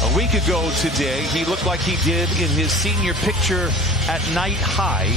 A week ago today, he looked like he did in his senior picture at Night High.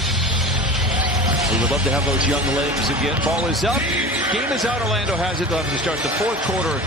We would love to have those young legs again. Ball is up. Game is out. Orlando has it. They'll have to start the fourth quarter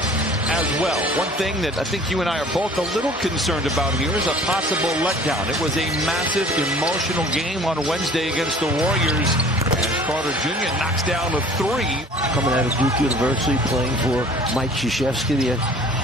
as well. One thing that I think you and I are both a little concerned about here is a possible letdown. It was a massive emotional game on Wednesday against the Warriors. And Carter Jr. knocks down a three. Coming out of Duke University, playing for Mike Krzyzewski.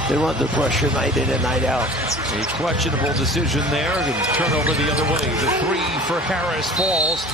They run the pressure night in and night out. A questionable decision there and turnover the other way. The three for Harris falls.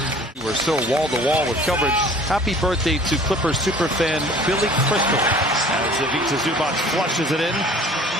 We're so wall-to-wall with coverage. Happy birthday to Clippers superfan Billy Crystal as Ivica Zubac flushes it in.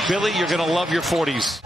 Billy, you're going to love your 40s.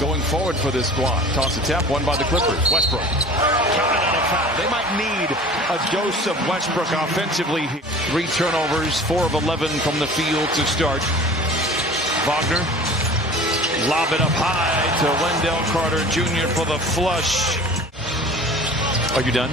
Going forward for this squad. Toss a tap, won by the Clippers. Westbrook. Counted on a foul. They might need a dose of Westbrook offensively. 3 turnovers, 4 of 11 from the field to start. Wagner. Lob it up high to Wendell Carter Jr. for the flush. Are you done?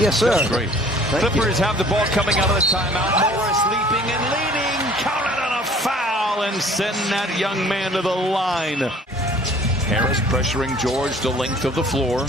Yes, sir. That's great. Clippers have the ball coming out of the timeout. Morris leaping and leaning. Counted on a foul and send that young man to the line. Harris pressuring George the length of the floor.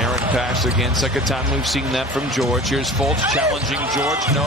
Aaron pass again. Second time we've seen that from George. Here's Fultz challenging George. No.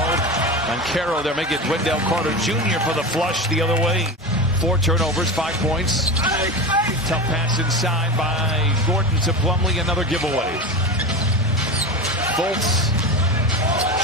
And Caro, they're making Wendell Carter Jr. for the flush the other way. 4 turnovers, 5 points. Tough pass inside by Gordon to Plumlee. Another giveaway. Fultz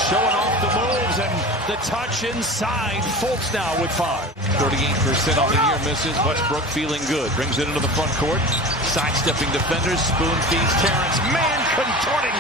showing off the moves and the touch inside. Fultz now with 5. 38% on the year misses. Westbrook feeling good. Brings it into the front court. Sidestepping defenders. Spoon feeds Terrence. Man contorting.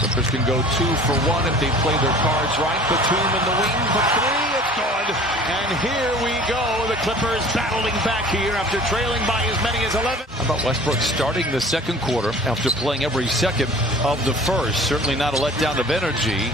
Clippers can go 2 for 1 if they play their cards right. Batum in the wing for 3. It's good. And here we go. The Clippers battling back here after trailing by as many as 11. How about Westbrook starting the second quarter after playing every second of the first? Certainly not a letdown of energy.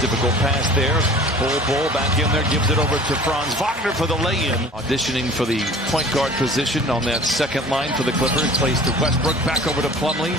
Difficult pass there. Bull back in there, gives it over to Franz Wagner for the lay-in. Auditioning for the point guard position on that second line for the Clippers. Plays to Westbrook, back over to Plumlee.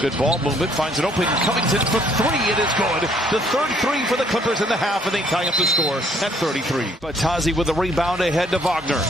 Good ball movement, finds it open. Covington for 3, it is good. The third 3 for the Clippers in the half, and they tie up the score at 33. Batazi with the rebound ahead to Wagner.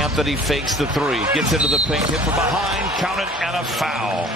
Anthony fakes the 3, gets into the paint, hit from behind, counted, and a foul.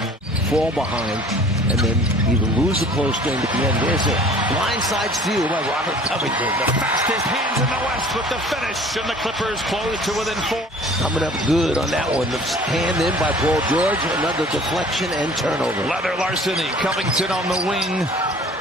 Fall behind, and then either lose the close game at the end. There's a blindside steal by Robert Covington. The fastest hands in the West with the finish, and the Clippers close to within 4. Coming up good on that one. The hand in by Paul George, another deflection and turnover. Leather larceny, Covington on the wing,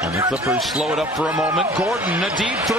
and the Clippers slow it up for a moment. Gordon, a deep 3,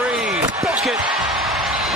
book it.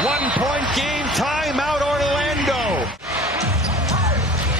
1-point game, timeout Orlando.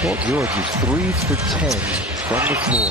Paul George is 3 for 10 from the floor,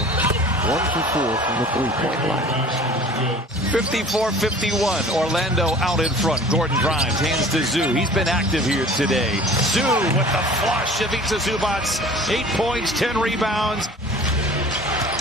1 for 4 from the 3-point line. 54-51, Orlando out in front. Gordon drives, hands to Zoo. He's been active here today. Zoo with the flush. Ivica Zubac, 8 points, 10 rebounds.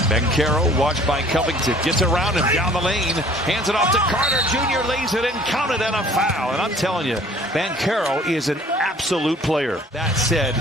Banchero, watched by Covington, gets around him down the lane, hands it off to Carter Jr., lays it in, counted, and a foul. And I'm telling you, Banchero is an absolute player. That said,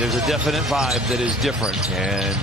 there's a definite vibe that is different. And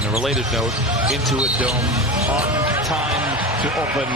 in a related note, Intuit Dome on time to open.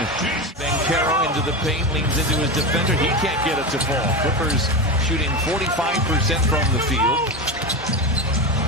Banchero into the paint, leans into his defender. He can't get it to fall. Clippers shooting 45% from the field.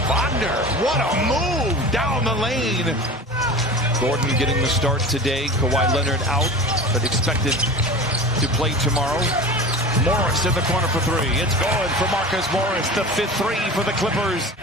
Wagner, what a move down the lane. Gordon getting the start today. Kawhi Leonard out, but expected to play tomorrow. Morris in the corner for 3. It's good for Marcus Morris, the 5th 3 for the Clippers.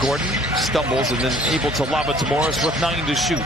Gordon stumbles and then able to lob it to Morris with 9 to shoot.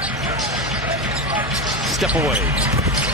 Step away.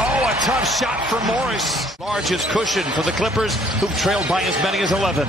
Oh, a tough shot for Morris. Largest cushion for the Clippers, who've trailed by as many as 11.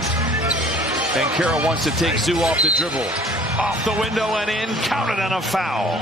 Banchero wants to take Zoo off the dribble. Off the window and in, counted on a foul.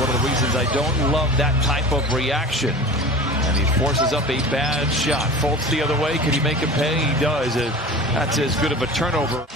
One of the reasons I don't love that type of reaction. And he forces up a bad shot. Fultz the other way. Can he make him pay? He does. That's as good of a turnover.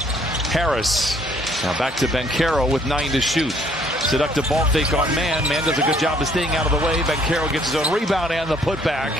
Harris. Now back to Banchero with 9 to shoot. Seductive ball fake on Man. Man does a good job of staying out of the way. Banchero gets his own rebound and the putback.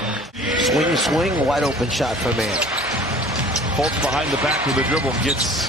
Swing, wide open shot for Man. Fultz behind the back with the dribble. Gets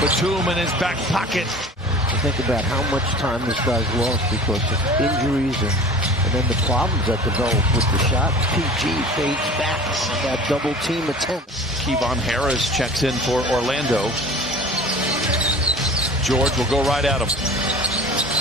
Batum in his back pocket. Think about how much time this guy's lost because of injuries and then the problems that develop with the shot. PG fades back. That double team attempt. Kevon Harris checks in for Orlando. George will go right at him.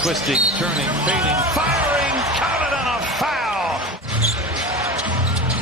Twisting, turning, fading, firing, counted on a foul.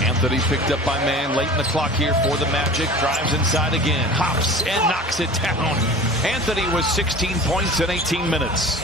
Anthony picked up by man late in the clock here for the Magic. Drives inside again, hops and knocks it down. Anthony was 16 points in 18 minutes.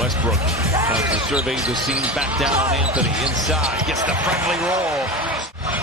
Westbrook tries to survey the scene, back down on Anthony. Inside, gets the friendly roll.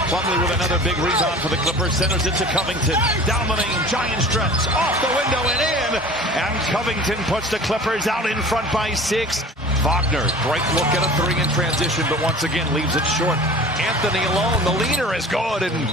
Plumlee with another big rebound for the Clippers. Centers it to Covington. Down the lane, giant stretch. Off the window and in. And Covington puts the Clippers out in front by 6. Wagner, great look at a 3 in transition, but once again leaves it short. Anthony alone, the leader is good, and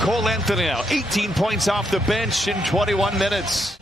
Cole Anthony now 18 points off the bench in 21 minutes.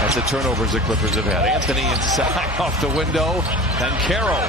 That's the turnovers the Clippers have had. Anthony inside off the window, and Carroll,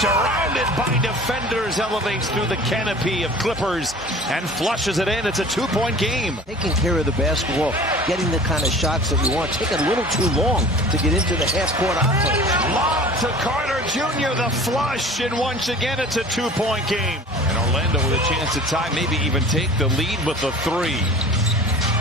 surrounded by defenders, elevates through the canopy of Clippers and flushes it in. It's a 2-point game. Taking care of the basketball, getting the kind of shots that you want, taking a little too long to get into the half-court offense. Lob to Carter Jr., the flush, and once again it's a 2-point game. And Orlando with a chance to tie, maybe even take the lead with a 3.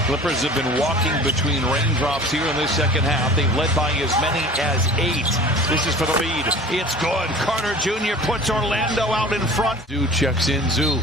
Clippers have been walking between raindrops here in this second half. They've led by as many as 8. This is for the lead. It's good. Carter Jr. puts Orlando out in front. Zoo checks in. Zoo,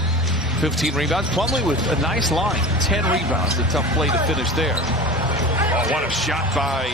15 rebounds. Plumlee with a nice line. 10 rebounds. A tough play to finish there. Oh, what a shot by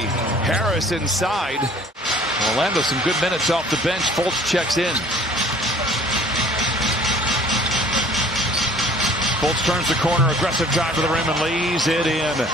Harris inside. Orlando, some good minutes off the bench. Fultz checks in. Fultz turns the corner, aggressive drive to the rim and lays it in.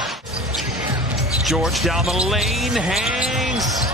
George down the lane, hangs.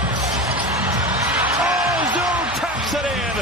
Oh, Zoo taps it in.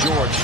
George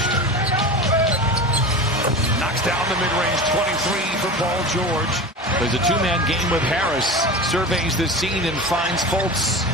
knocks down the mid-range, 23 for Paul George. There's a 2-man game with Harris. Surveys the scene and finds Fultz.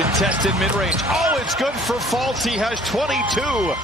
Contested mid-range. Oh, it's good for Fultz. He has 22.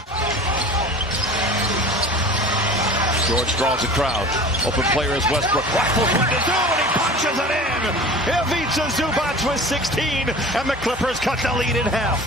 George draws a crowd. Open player is Westbrook. Rifles one to Zoo, and he punches it in. Ivica Zubac with 16, and the Clippers cut the lead in half.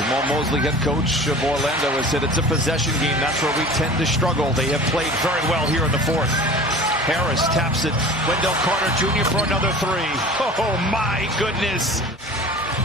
Jamal Mosley, head coach of Orlando, has said it's a possession game. That's where we tend to struggle. They have played very well here in the 4th. Harris taps it. Wendell Carter Jr. for another 3. Oh, my goodness.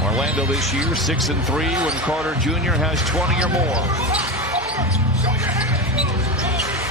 Orlando this year, 6-3 when Carter Jr. has 20 or more.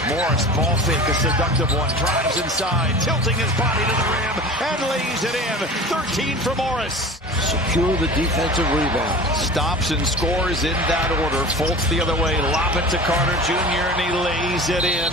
Morris, ball fake, a seductive one, drives inside, tilting his body to the rim, and lays it in. 13 for Morris. Secure the defensive rebound. Stops and scores in that order. Fultz the other way, lob it to Carter Jr., and he lays it in.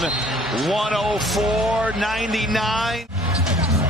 104-99.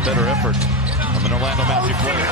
Better effort from an Orlando Magic player.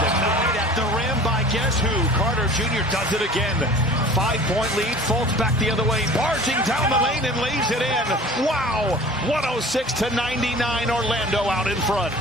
Denied at the rim by guess who? Carter Jr. does it again. 5-point lead. Fultz back the other way, barging down the lane and lays it in. Wow! 106-99. Orlando out in front.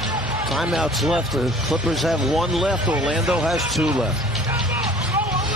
Timeouts left. The Clippers have 1 left. Orlando has 2 left.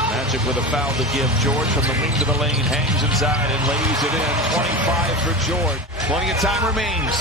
Magic with a foul to give. George from the wing to the lane, hangs inside and lays it in. 25 for George. Plenty of time remains.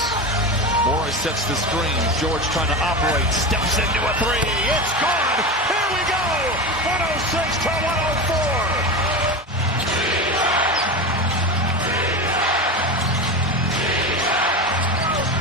Morris sets the screen. George trying to operate. Steps into a 3. It's good. Here we go. 106-104.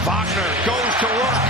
Wagner goes to work.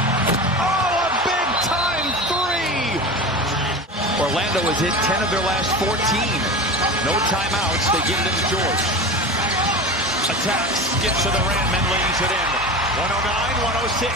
Oh, a big-time 3. Orlando has hit 10 of their last 14. No timeouts. They give it to George. Attacks, gets to the rim and lays it in. 109-106.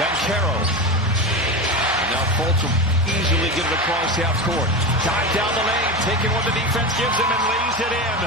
Then Carroll. And now Fultz will easily get it across half court. Dive down the lane, taking what the defense gives him and lays it in.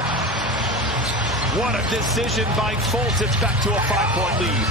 What a decision by Fultz. It's back to a 5-point lead.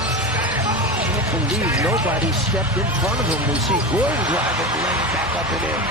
I can't believe nobody stepped in front of him. We see Gordon driving the lane back up and in.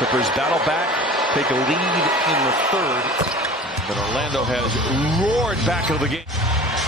Clippers battle back, take a lead in the 3rd. But Orlando has roared back into the game.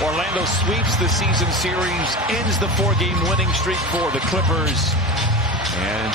Orlando sweeps the season series, ends the 4-game winning streak for the Clippers. And